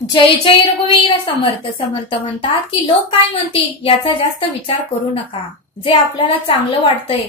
जय जय रघुवीर समर्थ समर्थ म्हणतात की लोक काय म्हणतील याचा जास्त विचार करू नका, जे आपल्याला चांगलं वाटतंय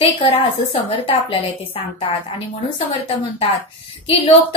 ते करा असं समर्थ आपल्याला इथे सांगतात। आणि म्हणून समर्थ म्हणतात की लोक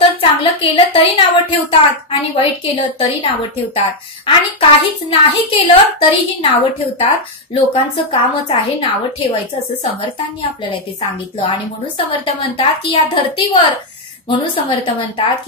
तर चांगलं केलं तरी नावं ठेवतात आणि वाईट केलं तरी नावं ठेवतात आणि काहीच नाही केलं तरीही नावं ठेवतात। लोकांचं कामच आहे नावं ठेवायचं असं समर्थांनी आपल्याला इथे सांगितलं। आणि म्हणून समर्थ म्हणतात की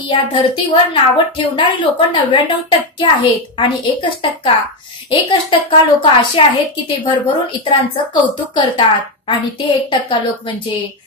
या धर्तीवर नावं ठेवणारी लोक 99% आहेत आणि 1% लोक असे आहेत की ते भरभरून इतरांचं कौतुक करतात आणि ते 1% लोक म्हणजे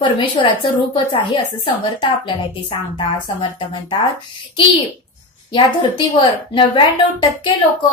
परमेश्वराचं रूपच आहे असं समर्थ आपल्याला इथे सांगतात। समर्थ म्हणतात की या धर्तीवर 99% लोक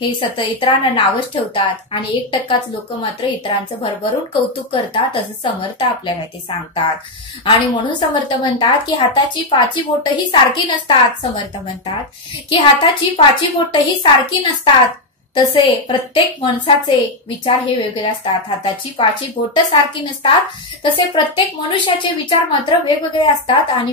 हे इतरांना नावच ठेवतात आणि 1%च लोक मात्र इतरांचं भरभरून कौतुक करतात असं समर्थ आपल्याला ते सांगतात। आणि म्हणून समर्थ म्हणतात की हाताची 5 बोटही सारखी नसतात। समर्थ म्हणतात की हाताची 5 बोटही सारखी नसतात, तसे प्रत्येक माणसाचे विचार हे वेगळे असतात। हाताची 5 बोट सारखी नसतात, तसे प्रत्येक मनुष्याचे विचार मात्र वेगवेगळे असतात। आणि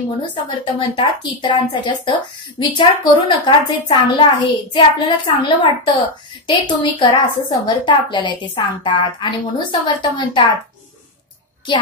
म्हणून समर्थ म्हणतात की इतरांचा जास्त विचार करू नका, जे चांगलं आहे जे आपल्याला चांगलं वाटतं ते तुम्ही करा असं समर्थ आपल्याला इथे सांगतात। आणि म्हणून समर्थ म्हणतात की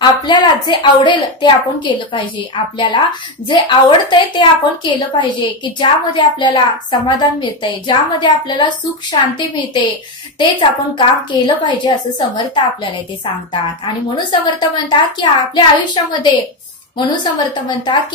आपल्याला जे आवडेल ते आपण केलं पाहिजे, आपल्याला जे आवडतंय ते आपण केलं पाहिजे, की ज्यामध्ये आपल्याला समाधान मिळतंय, ज्यामध्ये आपल्याला सुख शांती मिळते तेच आपण काम केलं पाहिजे असं समर्थ आपल्याला इथे सांगतात। आणि म्हणून समर्थ म्हणतात की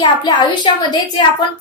आपल्या आयुष्यामध्ये जे आपण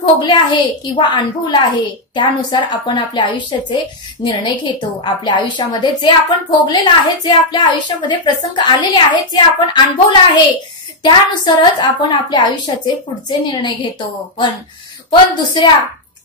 भोगले आहे किंवा अनुभवलं आहे त्यानुसार आपण आपल्या आयुष्याचे निर्णय घेतो। आपल्या आयुष्यामध्ये जे आपण भोगलेलं आहे, जे आपल्या आयुष्यामध्ये प्रसंग आलेले आहेत, जे आपण अनुभवलं आहे त्यानुसारच आपण आपल्या आयुष्याचे पुढचे निर्णय घेतो।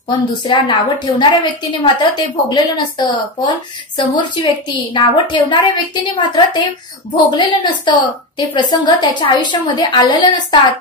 पण दुसऱ्या नावं ठेवणाऱ्या व्यक्तीने मात्र ते भोगलेलं नसतं, पण समोरची व्यक्ती नावं ठेवणाऱ्या व्यक्तीने मात्र ते भोगलेलं नसतं, ते प्रसंग त्याच्या आयुष्यामध्ये आलेले नसतात,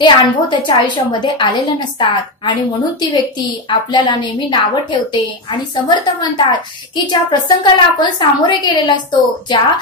ते अनुभव त्याच्या आयुष्यामध्ये आलेले नसतात। आणि म्हणून ती व्यक्ती आपल्याला नेहमी नावं ठेवते। आणि समर्थ म्हणतात की ज्या प्रसंगाला आपण सामोरे गेलेला असतो, ज्या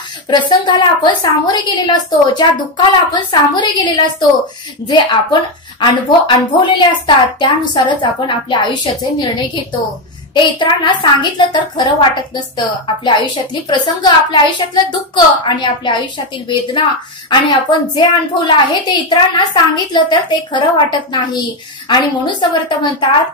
दुःखाला आपण सामोरे गेलेला असतो, जे आपण अनुभवलेले असतात त्यानुसारच आपण आपल्या आयुष्याचे निर्णय घेतो। ते इतरांना सांगितलं तर खरं वाटत नसतं। आपल्या आयुष्यातली प्रसंग, आपल्या आयुष्यातलं दुःख आणि आपल्या आयुष्यातील वेदना आणि आपण जे अनुभवलं आहे ते इतरांना सांगितलं तर ते खरं वाटत नाही। आणि म्हणून समर्थ म्हणतात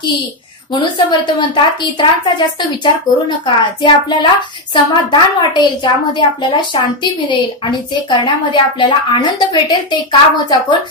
की इतरांचा जास्त विचार करू नका, जे आपल्याला समाधान वाटेल, ज्यामध्ये आपल्याला शांती मिळेल आणि जे करण्यामध्ये आपल्याला आनंद भेटेल ते कामच आपण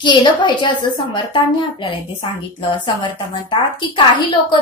केलं पाहिजे असं समर्थांनी आपल्याला इथे सांगितलं। समर्थ म्हणतात की काही लोक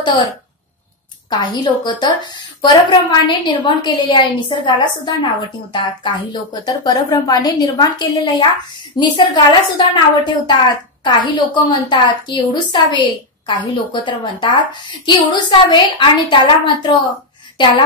तर परब्रह्माने निर्माण केलेल्या निसर्गाला सुद्धा नावं ठेवतात। काही लोक तर परब्रह्माने निर्माण केलेल्या या निसर्गाला सुद्धा नावं ठेवतात। काही लोक म्हणतात की एवढूच सावेल, काही लोक तर म्हणतात की एवढूच सावेल आणि त्याला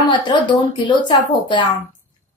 मात्र 2 किलोचा भोपळा,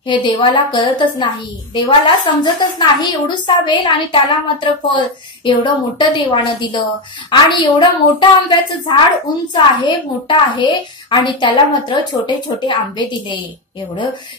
हे देवाला कळतच नाही, देवाला समजतच नाही। एवढूच सावेल आणि त्याला मात्र फळ एवढं मोठं देवानं दिलं आणि एवढं मोठं आंब्याचं झाड उंच आहे, मोठं आहे आणि त्याला मात्र छोटे छोटे आंबे दिले।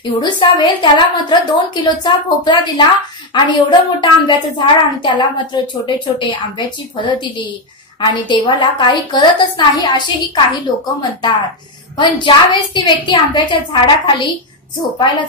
एवढूच सावेल त्याला मात्र 2 किलोचा भोपळा दिला आणि एवढं मोठं आंब्याचं झाड आणि त्याला मात्र छोटे छोटे आंब्याची फळं दिली आणि देवाला काही कळतच नाही असेही काही लोक म्हणतात। पण ज्यावेळेस ती व्यक्ती आंब्याच्या झाडाखाली झोपायला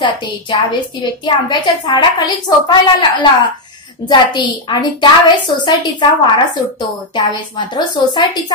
जाते आणि त्यावेळेस सोसायटीचा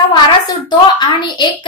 वारा सुटतो आणि एक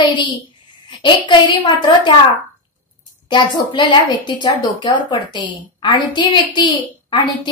कैरी मात्र त्या झोपलेल्या व्यक्तीच्या डोक्यावर पडते आणि ती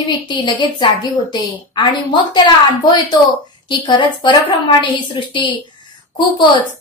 व्यक्ती लगेच जागी होते। आणि मग त्याला अनुभव येतो की खरंच परब्रह्माने ही सृष्टी खूपच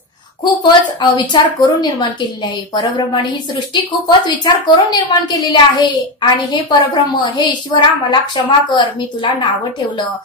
विचार करून निर्माण केलेली आहे। परब्रह्माने ही सृष्टी खूपच विचार करून निर्माण केलेली आहे आणि हे परब्रह्म, हे ईश्वरा मला क्षमा कर, मी तुला नावं ठेवलं।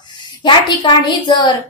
ह्या ठिकाणी जर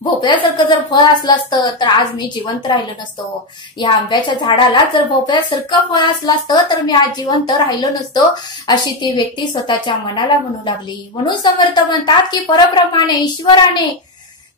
भोपळ्यासारखं जर फळ असलं असतं तर आज मी जिवंत राहिलो नसतो। या आंब्याच्या झाडाला जर भोपळ्यासारखं फळ असलं असतं तर मी आज जिवंत राहिलो नसतो, अशी ती व्यक्ती स्वतःच्या मनाला म्हणू लागली। म्हणून समर्थ म्हणतात की परब्रह्माने,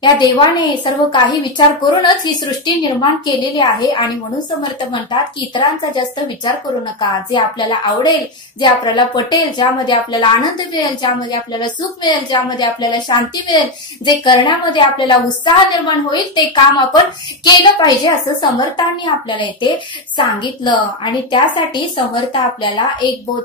या देवाने सर्व काही विचार करूनच ही सृष्टी निर्माण केलेली आहे आणि म्हणून समर्थ म्हणतात की इतरांचा जास्त विचार करू नका. जे आपल्याला आवडेल, जे आपल्याला पटेल, ज्यामध्ये आपल्याला आनंद मिळेल, ज्यामध्ये आपल्याला सुख मिळेल, ज्यामध्ये आपल्याला शांती मिळेल, जे करण्यामध्ये आपल्याला उत्साह निर्माण होईल ते काम आपण केलं पाहिजे असं समर्थांनी आपल्याला इथे सांगितलं. आणि त्यासाठी समर्थ आपल्याला एक बोध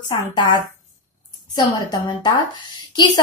सांगतात. समर्थ म्हणतात की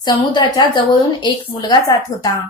समुद्राच्या जवळून एक मुलगा जात होता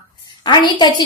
आणि त्याची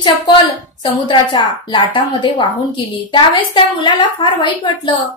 चप्पल समुद्राच्या लाटांमध्ये वाहून गेली. त्यावेळेस त्या मुलाला फार वाईट वाटलं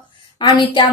आणि त्या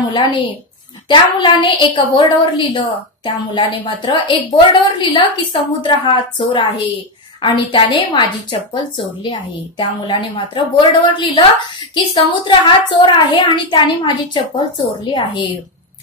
मुलाने एक बोर्डवर लिहिलं. त्या मुलाने मात्र एक बोर्डवर लिहिलं की समुद्र हा चोर आहे आणि त्याने माझी चप्पल चोरली आहे. त्या मुलाने मात्र बोर्डवर लिहिलं की समुद्र हा चोर आहे आणि त्याने माझी चप्पल चोरली आहे.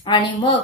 आणि मग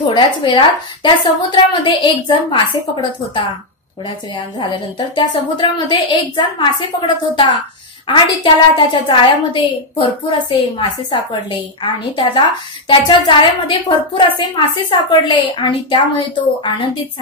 थोड्याच वेळात त्या समुद्रामध्ये एक जण मासे पकडत होता. थोड्याच वेळात झाल्यानंतर त्या समुद्रामध्ये एक जण मासे पकडत होता आणि त्याला त्याच्या जाळ्यामध्ये भरपूर असे मासे सापडले आणि त्याच्या जाळ्यामध्ये भरपूर असे मासे सापडले आणि त्यामुळे तो आनंदित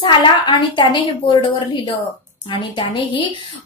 झाला आणि त्याने हे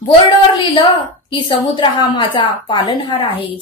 बोर्डवर लिहिलं की समुद्र हा माझा पालनहार आहे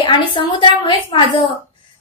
आणि समुद्रामुळेच माझं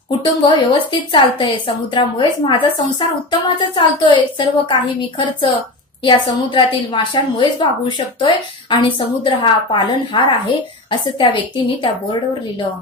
कुटुंब व्यवस्थित चालतंय, समुद्रामुळेच माझा संसार उत्तमाचा चालतोय, सर्व काही मी खर्च या समुद्रातील माशांमुळेच भागवू शकतोय आणि समुद्र हा पालनहार आहे असं त्या व्यक्तीने त्या बोर्डवर लिहिलं.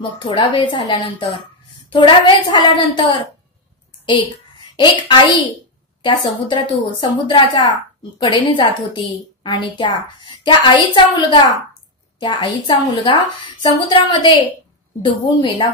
मग थोडा वेळ झाल्यानंतर एक आई त्या समुद्राच्या कडेने जात होती आणि त्या आईचा मुलगा समुद्रामध्ये डुबून मेला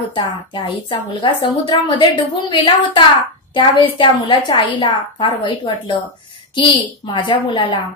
होता. त्यावेळेस त्या मुलाच्या आईला फार वाईट वाटलं की माझ्या मुलाला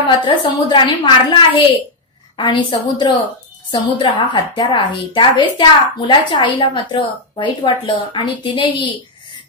मात्र समुद्राने मारलं आहे आणि समुद्र हा हत्यारा आहे. त्यावेळेस त्या मुलाच्या आईला मात्र वाईट वाटलं आणि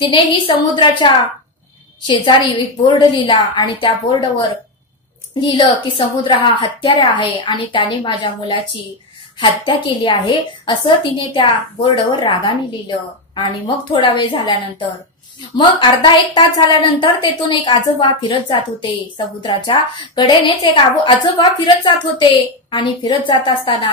तिनेही समुद्राच्या शेजारी एक बोर्ड लिहिला आणि त्या बोर्डवर लिहिलं की समुद्र हा हत्यारा आहे आणि त्याने माझ्या मुलाची हत्या केली आहे असं तिने त्या बोर्डवर रागाने लिहिलं. आणि मग थोडा वेळ झाल्यानंतर अर्धा एक तास झाल्यानंतर तेथून एक आजोबा फिरत जात होते. समुद्राच्या कडेनेच एक आजोबा फिरत जात होते आणि फिरत जात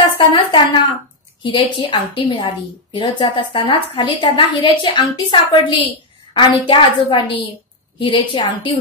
असतानाच त्यांना हिऱ्याची अंगठी मिळाली. फिरत जात असतानाच खाली त्यांना हिऱ्याची अंगठी सापडली आणि त्या आजोबांनी हिऱ्याची अंगठी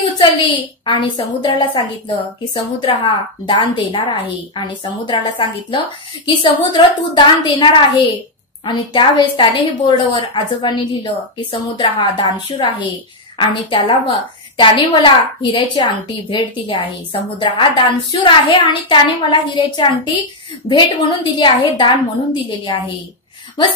उचलली आणि समुद्राला सांगितलं की समुद्र हा दान देणार आहे आणि समुद्राला सांगितलं की समुद्र तू दान देणार आहे. आणि त्यावेळेस त्यानेही बोर्डवर आजोबांनी लिहिलं की समुद्र हा दानशूर आहे आणि त्याने मला हिऱ्याची अंगठी भेट दिली आहे. समुद्र हा दानशूर आहे आणि त्याने मला हिऱ्याची अंगठी भेट म्हणून दिली आहे, दान म्हणून दिलेली आहे. मग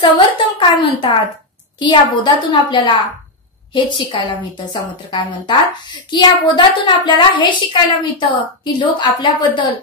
समर्थ काय म्हणतात की या बोधातून आपल्याला हेच शिकायला मिळतं. समर्थ काय म्हणतात की या बोधातून आपल्याला हे शिकायला मिळतं की लोक आपल्याबद्दल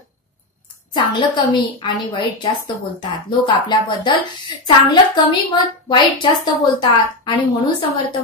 चांगलं कमी आणि वाईट जास्त बोलतात. लोक आपल्याबद्दल चांगलं कमी मग वाईट जास्त बोलतात आणि म्हणून समर्थ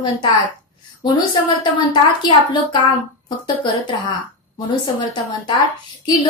म्हणतात की आपलं काम फक्त करत राहा. म्हणून समर्थ म्हणतात की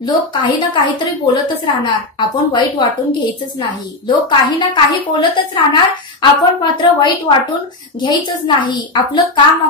लोक काही ना काहीतरी बोलतच राहणार, आपण वाईट वाटून घ्यायचंच नाही. लोक काही ना काही बोलतच राहणार, आपण मात्र वाईट वाटून घ्यायचंच नाही. आपलं काम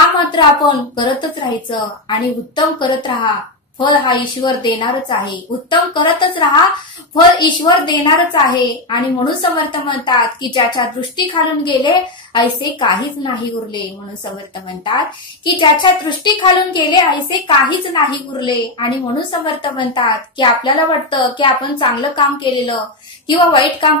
मात्र आपण करतच राहायचं आणि उत्तम करत राहा, फळ हा ईश्वर देणारच आहे. उत्तम करतच राहा, फळ ईश्वर देणारच आहे. आणि म्हणून समर्थ म्हणतात की ज्याच्या दृष्टी खालून गेले ऐसे काहीच नाही उरले. म्हणून समर्थ म्हणतात की ज्याच्या दृष्टी खालून गेले ऐसे काहीच नाही उरले. आणि म्हणून समर्थ म्हणतात की आपल्याला वाटतं की आपण चांगलं काम केलेलं किंवा वाईट काम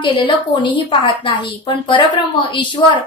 केलेलं कोणीही पाहत नाही, पण परब्रह्म ईश्वर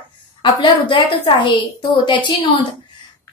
आपल्या हृदयातच आहे. तो त्याची नोंद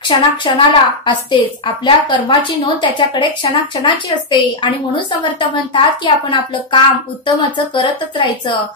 क्षणाक्षणाला असतेच, आपल्या कर्माची नोंद त्याच्याकडे क्षणाक्षणाची असते. आणि म्हणून समर्थ म्हणतात की आपण आपलं काम उत्तमाचं करतच राहायचं,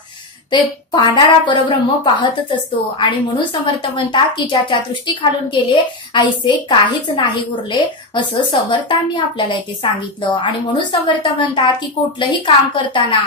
ते पाहणारा परब्रह्म पाहतच असतो. आणि म्हणून समर्थ म्हणतात की ज्याच्या दृष्टी खालून गेले ऐसे काहीच नाही उरले असं समर्थांनी आपल्याला इथे सांगितलं. आणि म्हणून समर्थ म्हणतात की कुठलंही काम करताना,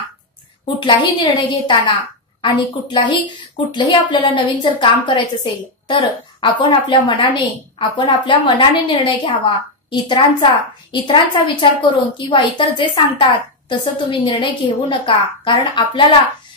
कुठलाही निर्णय घेताना आणि कुठलंही आपल्याला नवीन जर काम करायचं असेल तर आपण आपल्या मनाने निर्णय घ्यावा. इतरांचा विचार करून किंवा इतर जे सांगतात तसं तुम्ही निर्णय घेऊ नका. कारण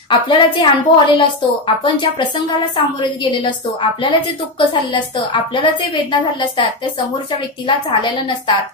आपल्याला जे अनुभव आलेला असतो, आपण ज्या प्रसंगाला सामोरे गेलेलो असतो, आपल्याला जे दुःख झालेलं असतं, आपल्याला जे वेदना झालेल्या असतात ते समोरच्या व्यक्तीला झालेल्या नसतात.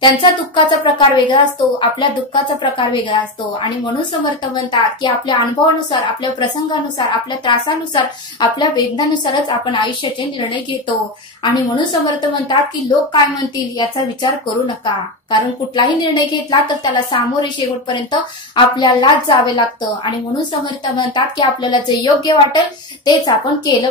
त्यांचा दुःखाचा प्रकार वेगळा असतो, आपल्या दुःखाचा प्रकार वेगळा असतो. आणि म्हणून समर्थ म्हणतात की आपल्या अनुभवानुसार, आपल्या प्रसंगानुसार, आपल्या त्रासानुसार, आपल्या वेदनानुसारच आपण आयुष्याचे निर्णय घेतो. आणि म्हणून समर्थ म्हणतात की लोक काय म्हणतील याचा विचार करू नका. कारण कुठलाही निर्णय घेतला तर त्याला सामोरे शेवटपर्यंत आपल्यालाच जावे लागतं. आणि म्हणून समर्थ म्हणतात की आपल्याला जे योग्य वाटेल तेच आपण केलं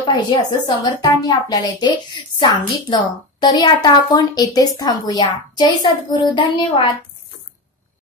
पाहिजे, असं समर्थांनी आपल्याला इथे सांगितलं. तरी आता आपण येथेच थांबूया. जय सद्गुरू. धन्यवाद.